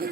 Good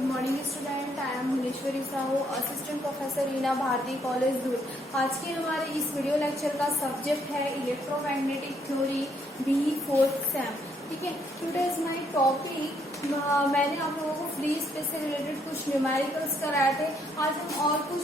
morning student, I am Bhuvaneshwari Sahu, assistant professor Reena Bharti, college दूर। आज के हमारे इस वीडियो लेक्चर का सब्जेक्ट है electromagnetic theory B fourth sem. ठीक है, टुडे इज माय टॉपिक। मैंने आप लोगों को फ्री स्पेस से रिलेटेड कुछ न्यूमेरिकल्स कराए थे। आज हम और कुछ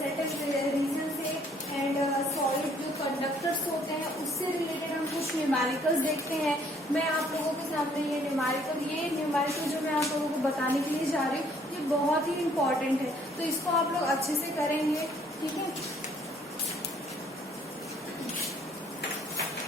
सेटल रीजन से एंड सॉलिड जो कंडक्टर्स होते हैं उससे रिलेटेड हम कुछ न्यूमेरिकल्स देखते हैं। मैं आप लोगों के सामने ये न्यूमेरिकल जो मैं आप लोगों को बताने के लिए जा रही हूँ, ये बहुत ही इम्पोर्टेंट है, तो इसको आप लोग अच्छे से करेंगे। ठीक है,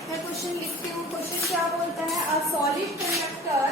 मैं क्वेश्चन लिखती हूँ। क्वेश्चन क्या बोलता है? A solid conductor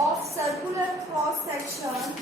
of circular cross section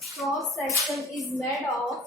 cross section is made of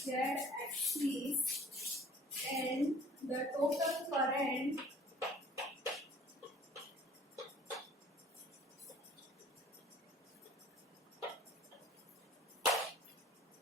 Z axis and the total current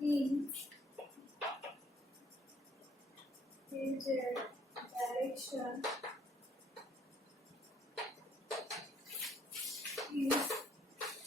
in Z direction is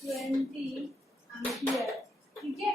20 ampere. ठीक है,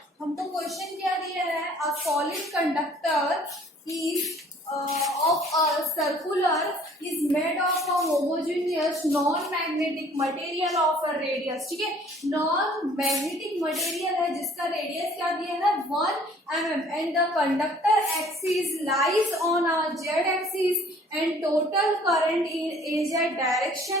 हमको क्वेश्चन क्या दिया है? A solid conductor is of a circular is made of a homogeneous non magnetic material of a radius. ठीक है, non magnetic material है जिसका रेडियस क्या दिया है? 1 mm and the conductor axis lies on a z axis and total current in a z direction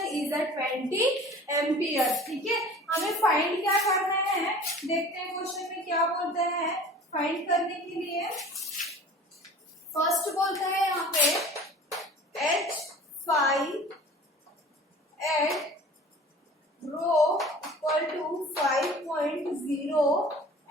is a 20 ampere. ठीक है, हमें फाइंड क्या करना है? देखते हैं क्वेश्चन में क्या बोलते हैं। फाइंड करने के लिए फर्स्ट बोलता है यहाँ पे H5 at rho equal to 5.0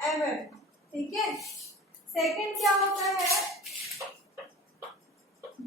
mm। ठीक है, सेकंड क्या होता है?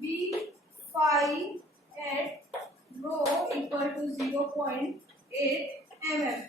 B5 at rho equal to 0.8 mm।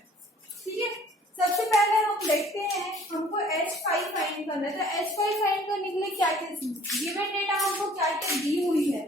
ठीक है, सबसे पहले हम देखते हैं, हमको H5 फाइंड करना है। तो H5 फाइंड करने के लिए क्या क्या गिवन डेटा हमको क्या क्या दी हुई है?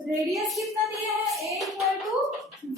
रेडियस कितना दिया है? A equal to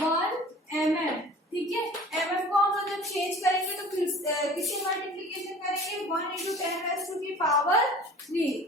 1 mm। ठीक है, mm को हम जब चेंज करेंगे तो किससे मल्टीप्लीकेशन करेंगे? 1 इंटू 10⁻³ की पावर 3।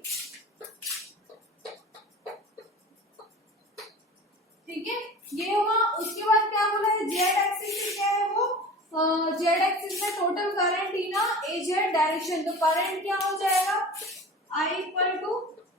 ठीक है, ये होगा। उसके बाद क्या बोला है? जेड एक्सिस में क्या है? वो जेड एक्सिस में total current in a z direction, तो करंट क्या हो जाएगा? I equal to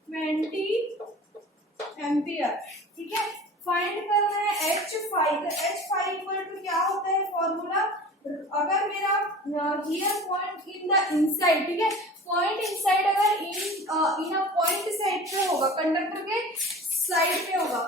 20 ampere. ठीक है, फाइंड करना है H5। तो H5 इक्वल टू क्या होता है फॉर्मूला? अगर मेरा here point in the inside, ठीक है, पॉइंट इनसाइड अगर इन अ पॉइंट साइड पे होगा, कंडक्टर के साइड पे होगा।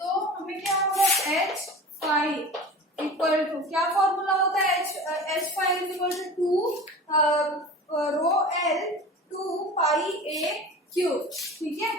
तो हमें क्या होगा, एच फाइव इक्वल टू, क्या फॉर्मूला होता है, H five equal to rho L two pi a cube, ठीक है।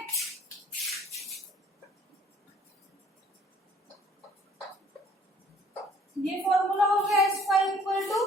ये फॉर्मूला हो गया एच फाइव इक्वल टू,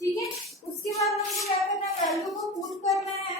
ठीक है। उसके बाद हमको क्या करना है, वैल्यू को पुट करना है,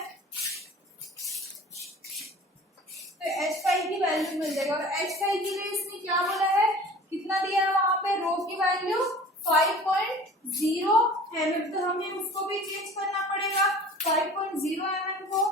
तो एच फाइव की वैल्यू मिल जाएगा। और एच फाइव के लिए इसने क्या बोला है, कितना दिया है वहां पे, रो की वैल्यू 5.0 mm, तो हमें उसको भी चेंज करना पड़ेगा 5.0 mm को।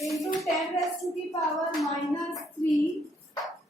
इंटू 10⁻³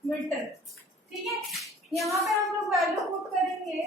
मीटर, ठीक है। यहाँ पे हम लोग वैल्यू पुट करेंगे,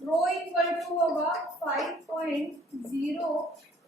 रो इक्वल टू होगा 5.0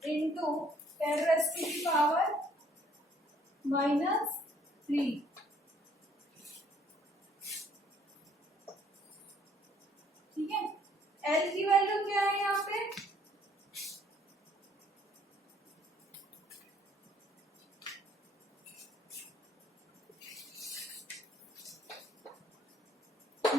इंटू 10⁻³ ठीक है। एल की वैल्यू क्या है यहाँ पे,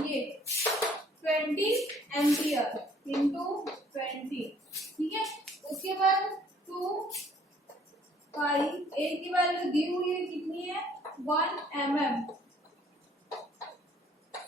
ये 20 एम्पियर इंटू 20, ठीक है। उसके बाद 2 पाई, ए की वैल्यू दी हुई है कितनी है, 1 mm,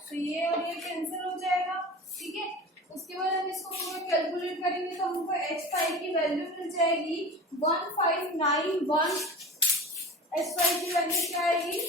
तो ये और ये कैंसिल हो जाएगा, ठीक है। उसके बाद हम इसको पूरा कैलकुलेट करेंगे तो हमको एच फाइव की वैल्यू मिल जाएगी 1591। एच फाइव की वैल्यू क्या आएगी,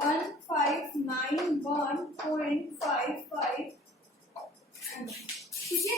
1591.55, ठीक है।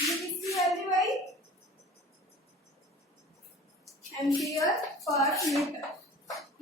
ये किसकी वैल्यू आई, एम्पियर पर मीटर,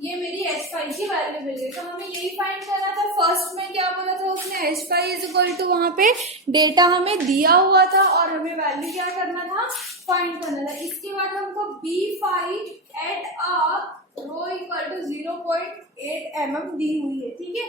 ये मेरी एच फाइव की वैल्यू मिल गई। तो हमें यही फाइंड करना था। फर्स्ट में क्या बोला था उसने, H five is equal to, वहां पे डेटा हमें दिया हुआ था और हमें वैल्यू क्या करना था, फाइंड करना था। इसके बाद हमको B five at a rho equal to 0.8 mm दी हुई है, ठीक है।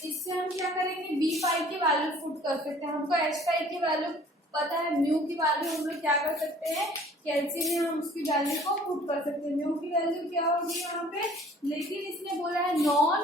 इससे हम क्या करेंगे, B5 की वैल्यू पुट कर सकते हैं। हमको H5 की वैल्यू पता है, म्यू की वैल्यू हम लोग क्या कर सकते हैं, कैलसी में हम उसकी वैल्यू को पुट कर सकते हैं। म्यू की वैल्यू क्या होगी यहाँ पे, लेकिन इसने बोला है नॉन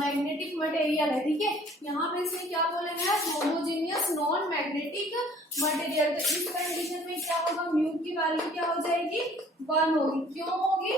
मैग्नेटिक मटेरियल है, ठीक है। यहाँ पे इसने क्या बोला है, होमोजेनियस नॉन मैग्नेटिक मटेरियल। तो इस कंडीशन में क्या होगा, म्यू की वैल्यू क्या हो जाएगी, 1 होगी। क्यों होगी,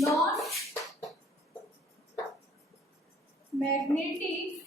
नॉन मैग्नेटिक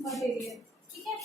मटेरियल, ठीक है।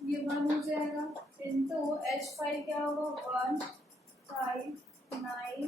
ये 1 हो जाएगा इंटू H5 क्या होगा, 1591,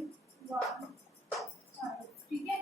ठीक है,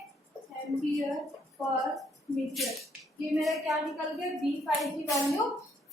एम्पियर पर मीटर। ये मेरा क्या निकल गया, B5 की वैल्यू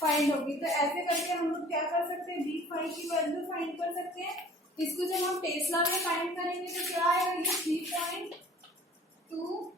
फाइंड होगी। तो ऐसे करके हम लोग क्या कर सकते हैं, B5 की वैल्यू फाइंड कर सकते हैं। इसको जब हम टेस्ला में फाइंड करेंगे तो क्या आएगा, ये 3.2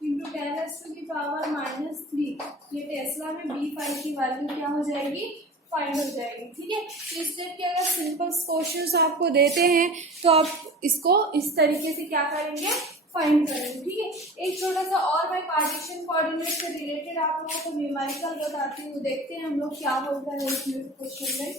इंटू 10⁻⁻3, ये टेस्ला में B5 की वैल्यू क्या हो जाएगी, फाइंड हो जाएगी, ठीक है। तो इस टाइप के अगर सिंपल क्वेश्चंस आपको देते हैं तो आप इसको इस तरीके से क्या करेंगे, फाइंड करेंगे, ठीक है। एक छोटा सा और मैं कार्टेशियन कोऑर्डिनेट से रिलेटेड आप लोगों को न्यूमेरिकल बताती हूँ, देखते हैं हम लोग क्या बोलता है इस क्वेश्चन में।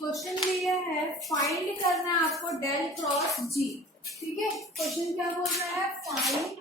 क्वेश्चन दिया है फाइंड करना है आपको डेल क्रॉस जी। ठीक है, क्वेश्चन क्या बोल रहा है, फाइंड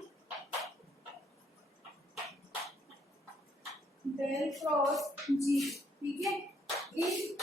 डेल क्रॉस जी। ठीक है, इन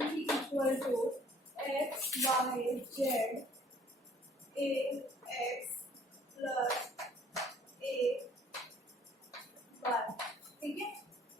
g equal to x y z a x plus a y। ठीक है,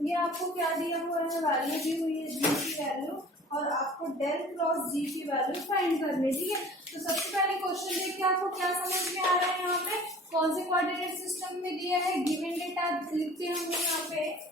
ये आपको क्या दिया हुआ है, वैल्यू दी हुई है g की वैल्यू, और आपको डेल क्रॉस g की वैल्यू फाइंड करनी है। ठीक है, तो सबसे पहले क्वेश्चन देखिए आपको क्या समझ में आ रहा है, यहाँ पे कौन से कोऑर्डिनेट सिस्टम में दिया है, गिवन डेटा लिखते हैं हमने यहाँ पे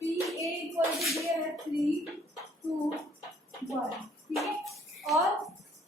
पी ए इक्वल टू दिया है 3 2 1। ठीक है, और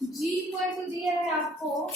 जी इक्वल टू दिया है आपको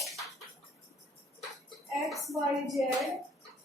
x y z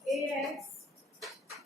a x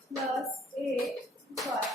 plus a y.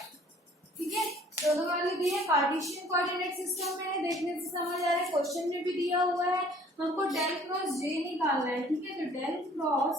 ठीक है, दोनों वाली दी है, कार्टेशियन कोऑर्डिनेट सिस्टम में देखने से समझ आ रहा है, क्वेश्चन में भी दिया हुआ है, हमको डेल क्रॉस जे निकालना है। ठीक है, तो डेल क्रॉस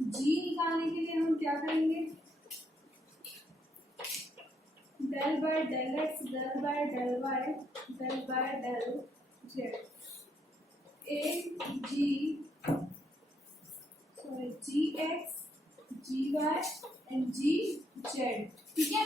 जी निकालने के लिए हम क्या करेंगे, del by del x del by del y del by del z a g g x g y and g z. ठीक है,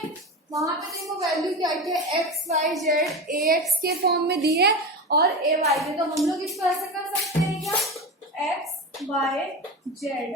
वहां पे देखो वैल्यू क्या है, x y z a x के फॉर्म में दी है और ए वाई के, तो हम लोग इसको ऐसे कर सकते हैं क्या, x y z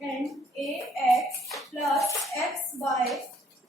and a x plus x y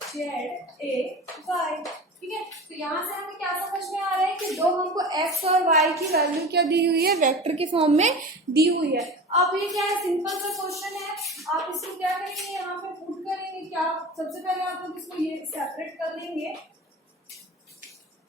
z a y. ठीक है, तो यहाँ से हमें क्या समझ में आ रहा है कि दो हमको x और y की वैल्यू क्या दी हुई है, वेक्टर के फॉर्म में दी हुई है। अब ये क्या है, सिंपल सा क्वेश्चन है, आप इसको क्या करेंगे, यहाँ पे पुट करेंगे क्या, सबसे पहले आप लोग इसको ये सेपरेट कर लेंगे,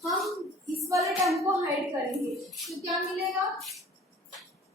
हम इस वाले टर्म को हाइड करेंगे, तो क्या मिलेगा,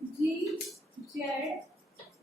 जी जेड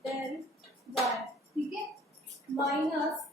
डेल वाई। ठीक है, माइनस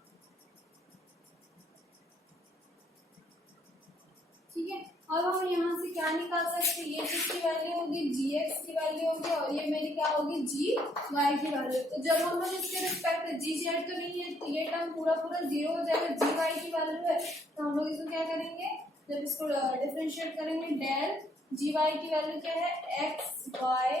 ठीक है, अब हम यहाँ से क्या निकाल सकते हैं, ये किसकी वैल्यू होगी, जी एक्स की वैल्यू होगी, और ये मेरी क्या होगी, जी वाई की वैल्यू। तो जब हम लोग इसके रिस्पेक्ट जी जेड तो नहीं है, ये टर्म पूरा पूरा जीरो हो जाएगा, जी वाई की वैल्यू है, तो हम लोग इसको क्या करेंगे, जब इसको डिफरेंशिएट करेंगे, डेल जी वाई की वैल्यू क्या है, एक्स वाई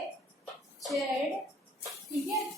जेड, ठीक है,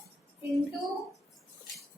इंटू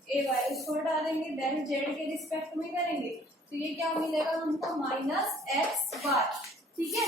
ए वाई, उसको हटा देंगे, डेल जेड के रिस्पेक्ट में करेंगे, तो ये क्या मिलेगा हमको, माइनस एक्स वाई। ठीक है,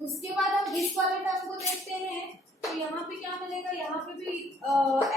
उसके बाद हम इस वाले टर्म को देखते हैं, तो यहाँ पे क्या मिलेगा, यहाँ पे भी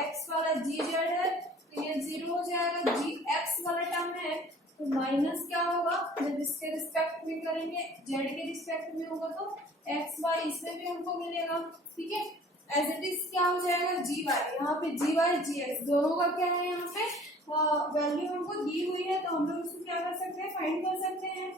एक्स वाला जी जेड है, तो ये जीरो हो जाएगा, जी एक्स वाला टर्म है, तो माइनस क्या होगा, जब इसके रिस्पेक्ट में करेंगे, जेड के रिस्पेक्ट में होगा तो एक्स वाई, इसमें भी हमको मिलेगा। ठीक है, एज इट इज क्या हो जाएगा, जी वाई, यहाँ पे जी वाई जी एक्स दोनों का क्या है, यहाँ पे वैल्यू हमको दी हुई है, तो हम लोग इसको क्या कर सकते हैं, फाइंड कर सकते हैं।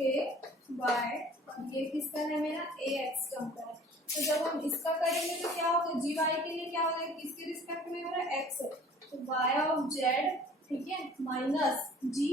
ए वाई, और ये किसका है मेरा, ए एक्स टर्म का है, तो जब हम इसका करेंगे तो क्या होगा, जी वाई के लिए क्या होगा, किसके रिस्पेक्ट में हो रहा है, एक्स, तो वाई ऑफ जेड, ठीक है, माइनस जी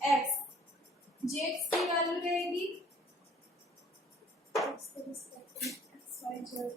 एक्स, जे एक्स की वैल्यू रहेगी एक्स के रिस्पेक्ट में, एक्स वाई जेड,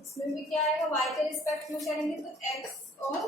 इसमें भी क्या आएगा, y के रिस्पेक्ट में करेंगे तो x और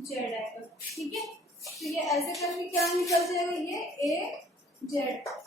z आएगा, ठीक है। तो ये ऐसे करके क्या निकल जाएगा, ये a z।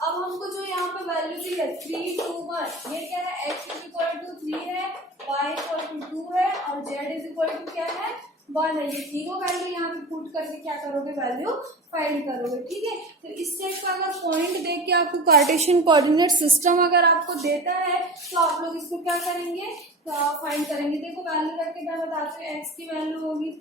अब हमको जो यहाँ पे वैल्यू दी है 3 2 1, ये क्या है, x इज इक्वल टू 3 है, y इक्वल टू 2 है और z इज इक्वल टू क्या है, 1 है। ये तीनों वैल्यू यहाँ पे पुट करके क्या करोगे, वैल्यू फाइंड करोगे, ठीक है। तो इस टाइप का अगर पॉइंट दे के आपको कार्टेशियन कोऑर्डिनेट सिस्टम अगर आपको देता है तो आप लोग इसको क्या करेंगे, फाइंड करेंगे। देखो वैल्यू रख के मैं बताती हूँ, x की वैल्यू होगी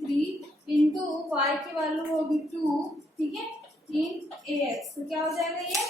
3 इंटू वाई की वैल्यू होगी 2, ठीक है, इन ax, तो क्या हो जाएगा ये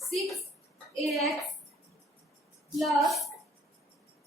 6ax plus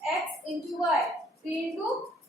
x into y, 3 into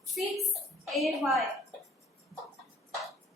6ay,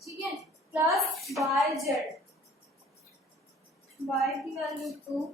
ठीक है, प्लस वाई जेड, वाई की वैल्यू 2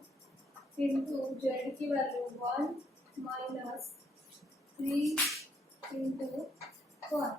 इंटू जेड की वैल्यू 1 माइनस 3 इंटू 1,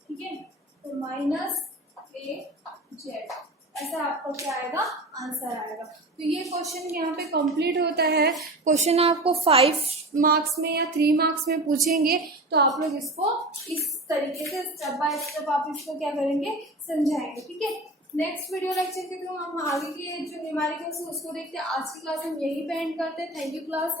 ठीक है, तो माइनस ए जेड, ऐसा आपको क्या आएगा, आंसर आएगा। तो ये क्वेश्चन यहाँ पे कंप्लीट होता है। क्वेश्चन आपको 5 मार्क्स में या 3 मार्क्स में पूछेंगे तो आप लोग इसको इस तरीके से स्टेप बाय स्टेप आप इसको क्या करेंगे, समझाएंगे, ठीक है। नेक्स्ट वीडियो लेक्चर के थ्रू हम आगे के जो न्यूमेरिकल्स है उसको देखते हैं। आज की क्लास हम यही पे एंड करते हैं। Thank you class,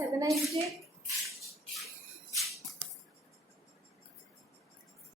have a nice day.